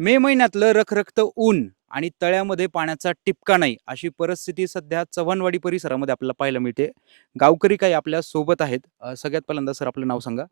मे महिन्यातलं रखरखतं ऊन आणि तळ्यामध्ये पाण्याचा टिपका नाही, अशी परिस्थिती सध्या चव्हाणवाडी परिसरामध्ये आपल्याला पाहायला मिळते. गावकरी काही आपल्या सोबत आहेत. सगळ्यात पहिल्यांदा सर आपलं नाव सांगा.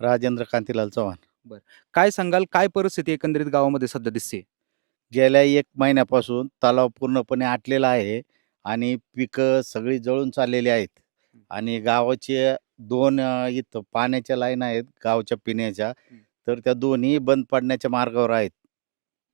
राजेंद्र कांतीलाल चव्हाण. बरं. काय सांगाल, काय परिस्थिती एकंदरीत गावामध्ये सध्या दिसते? गेल्या 1 महिन्यापासून तलाव पूर्णपणे आटलेला आहे आणि पिकं सगळी जळून चाललेली आहेत आणि गावाचे 2 इथं पाण्याच्या लाईन आहेत गावच्या पिण्याच्या, हं. तर त्या दोन्ही बंद पडण्याच्या मार्गावर आहेत.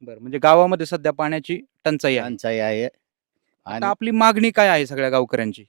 बरं, म्हणजे गावामध्ये सध्या पाण्याची टंचाई आहे. टंचाई आहे आता आणि आपली मागणी काय आहे सगळ्या गावकऱ्यांची?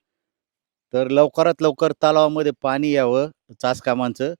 तर लवकरात लवकर तलावामध्ये पाणी यावं चासकामांचं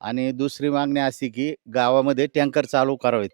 आणि दुसरी मागणी अशी की गावामध्ये टँकर चालू करावेत.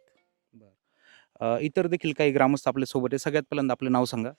बरं. इतर देखील काही ग्रामस्थ आपल्या सोबत आहे. सगळ्यात पहिल्यांदा आपलं नाव सांगा.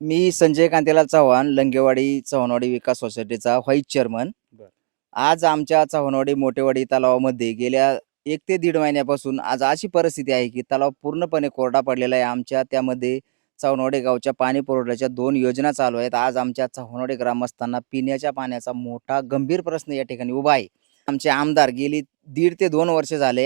मी संजय कांतीलाल चव्हाण, लंगेवाडी चव्हाणवाडी विकास सोसायटीचा व्हाईस चेअरमन. बरं. आज आमच्या चव्हाणवाडी मोठेवाडी तलावामध्ये गेल्या 1 ते दीड महिन्यापासून आज अशी परिस्थिती आहे, की तलाव पूर्णपणे कोरडा पडलेला आहे. आमच्या त्यामध्ये चव्हाणवाडी गावच्या पाणी पुरवठ्याच्या 2 योजना चालू आहेत. आज आमच्या चव्हाणवाडी ग्रामस्थांना पिण्याच्या पाण्याचा मोठा गंभीर प्रश्न या ठिकाणी उभा आहे. आमचे आमदार गेली 1.5 ते 2 वर्ष झाले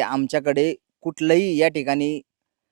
आमच्याकडे कुठलंही या ठिकाणी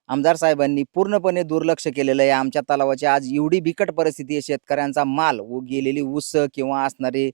आमदार साहेबांनी पूर्णपणे दुर्लक्ष केलेलं आहे. आमच्या तलावाची आज एवढी बिकट परिस्थिती आहे. शेतकऱ्यांचा माल व गेलेली ऊस किंवा असणारे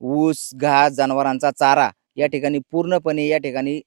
ऊस, घास, जनावरांचा चारा या ठिकाणी पूर्णपणे या ठिकाणी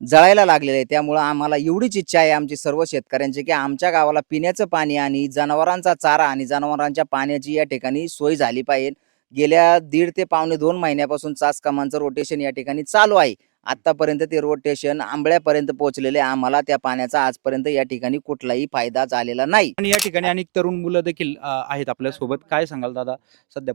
जळायला लागलेलं आहे. त्यामुळं आम्हाला एवढीच इच्छा आहे आमची सर्व शेतकऱ्यांची, की आमच्या गावाला पिण्याचं पाणी आणि जनावरांचा चारा आणि जनावरांच्या पाण्याची या ठिकाणी सोय झाली पाहिजे. गेल्या 1.5 ते पावणे 2 महिन्यापासून चास कामांचं रोटेशन या ठिकाणी चालू आहे. आत्तापर्यंत ते रोटेशन आंबळ्यापर्यंत पोहोचलेले आहे. आम्हाला त्या पाण्याचा आजपर्यंत या ठिकाणी कुठलाही फायदा झालेला नाही. आणि या ठिकाणी अनेक तरुण मुलं देखील आहेत आपल्या सोबत. काय सांगाल दादा? सध्या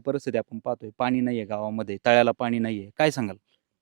परिस्थिती आपण पाहतोय. पाणी नाहीये गावामध्ये, तळ्याला पाणी नाहीये. काय सांगाल?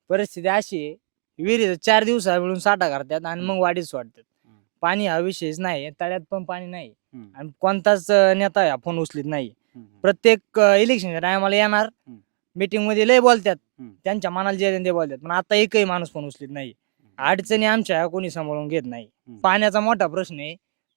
परिस्थिती अशी आहे, विहिरीत 4 दिवसा मिळून साठा करतात आणि मग वाडीत सोडतात. हं. पाणी हा विषयच नाही. तळ्यात पण पाणी नाही हं. आणि कोणताच नेता हा फोन उचलीत नाही. हं, हं. प्रत्येक इलेक्शनच्या टायमाला येणार, हं. मीटिंगमध्ये लय बोलतात. हं. त्यांच्या मनाला जे येतं ते बोलतात. पण आता एकही माणूस फोन उचलीत नाही. अडचणी आमच्या कोणी सांभाळून घेत नाही. हं. पाण्याचा मोठा प्रश्न आहे.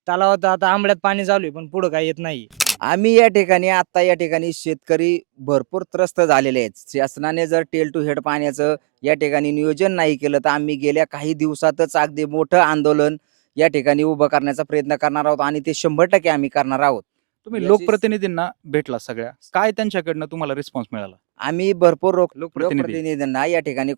तलावात आता आंबड्यात पाणी चालू आहे, पण पुढं काही येत नाही. आम्ही या ठिकाणी आत्ता या ठिकाणी शेतकरी भरपूर त्रस्त झालेले आहेत. शासनाने जर टेल टू हेड पाण्याचं या ठिकाणी नियोजन नाही केलं, तर आम्ही गेल्या काही दिवसातच अगदी मोठं आंदोलन या ठिकाणी उभं करण्याचा प्रयत्न करणार आहोत आणि ते 100% आम्ही करणार आहोत. तुम्ही याची लोकप्रतिनिधींना भेटला सगळ्या. काय त्यांच्याकडनं तुम्हाला रिस्पॉन्स मिळाला? आम्ही भरपूर लोकप्रतिनिधी. लोकप्रतिनिधींना या ठिकाणी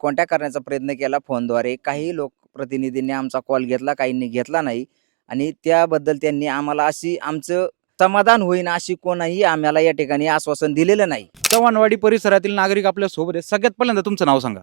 कॉन्टॅक्ट करण्याचा प्रयत्न केला फोनद्वारे. काही लोकप्रतिनिधींनी आमचा कॉल घेतला, काहींनी घेतला नाही आणि त्याबद्दल त्यांनी आम्हाला अशी आमचं समाधान होईन अशी कोणीही आम्हाला या ठिकाणी आश्वासन दिलेलं नाही. चव्हाणवाडी परिसरातील नागरिक आपल्या सोबत आहेत. सगळ्यात पहिल्यांदा तुमचं नाव सांगा.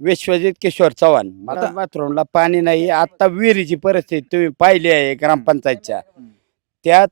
विश्वजित किशोर चव्हाण. आता- मला बाथरूमला पाणी नाही. आता विहिरीची परिस्थिती तुम्ही पाहिली आहे ग्रामपंचायतच्या. हं. त्यात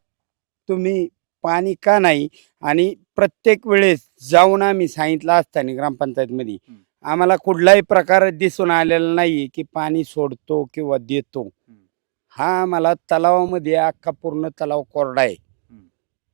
तुम्ही पाणी का नाही आणि प्रत्येक वेळेस जाऊन आम्ही सांगितलं असताना ग्रामपंचायतमध्ये हं. आम्हाला कुठलाही प्रकार दिसून आलेला नाही की पाणी सोडतो किंवा देतो. हा आम्हाला तलावामध्ये अख्खा पूर्ण तलाव कोरडा आहे. हं.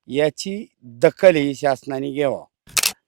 याची दखल ही शासनाने घ्यावा.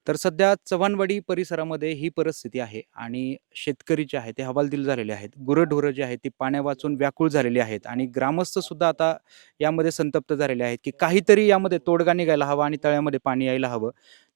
तर सध्या चव्हाणवाडी परिसरामध्ये ही परिस्थिती आहे आणि शेतकरी जे आहेत ते हवालदिल झालेले आहेत. गुरंढोरं जी आहेत ती पाण्या वाचून व्याकुळ झालेली आहेत आणि ग्रामस्थ सुद्धा आता यामध्ये संतप्त झालेले आहेत, की काहीतरी यामध्ये तोडगा निघायला हवा आणि तळ्यामध्ये पाणी यायला हवं.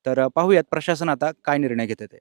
तर पाहूयात प्रशासन आता काय निर्णय घेतं ते.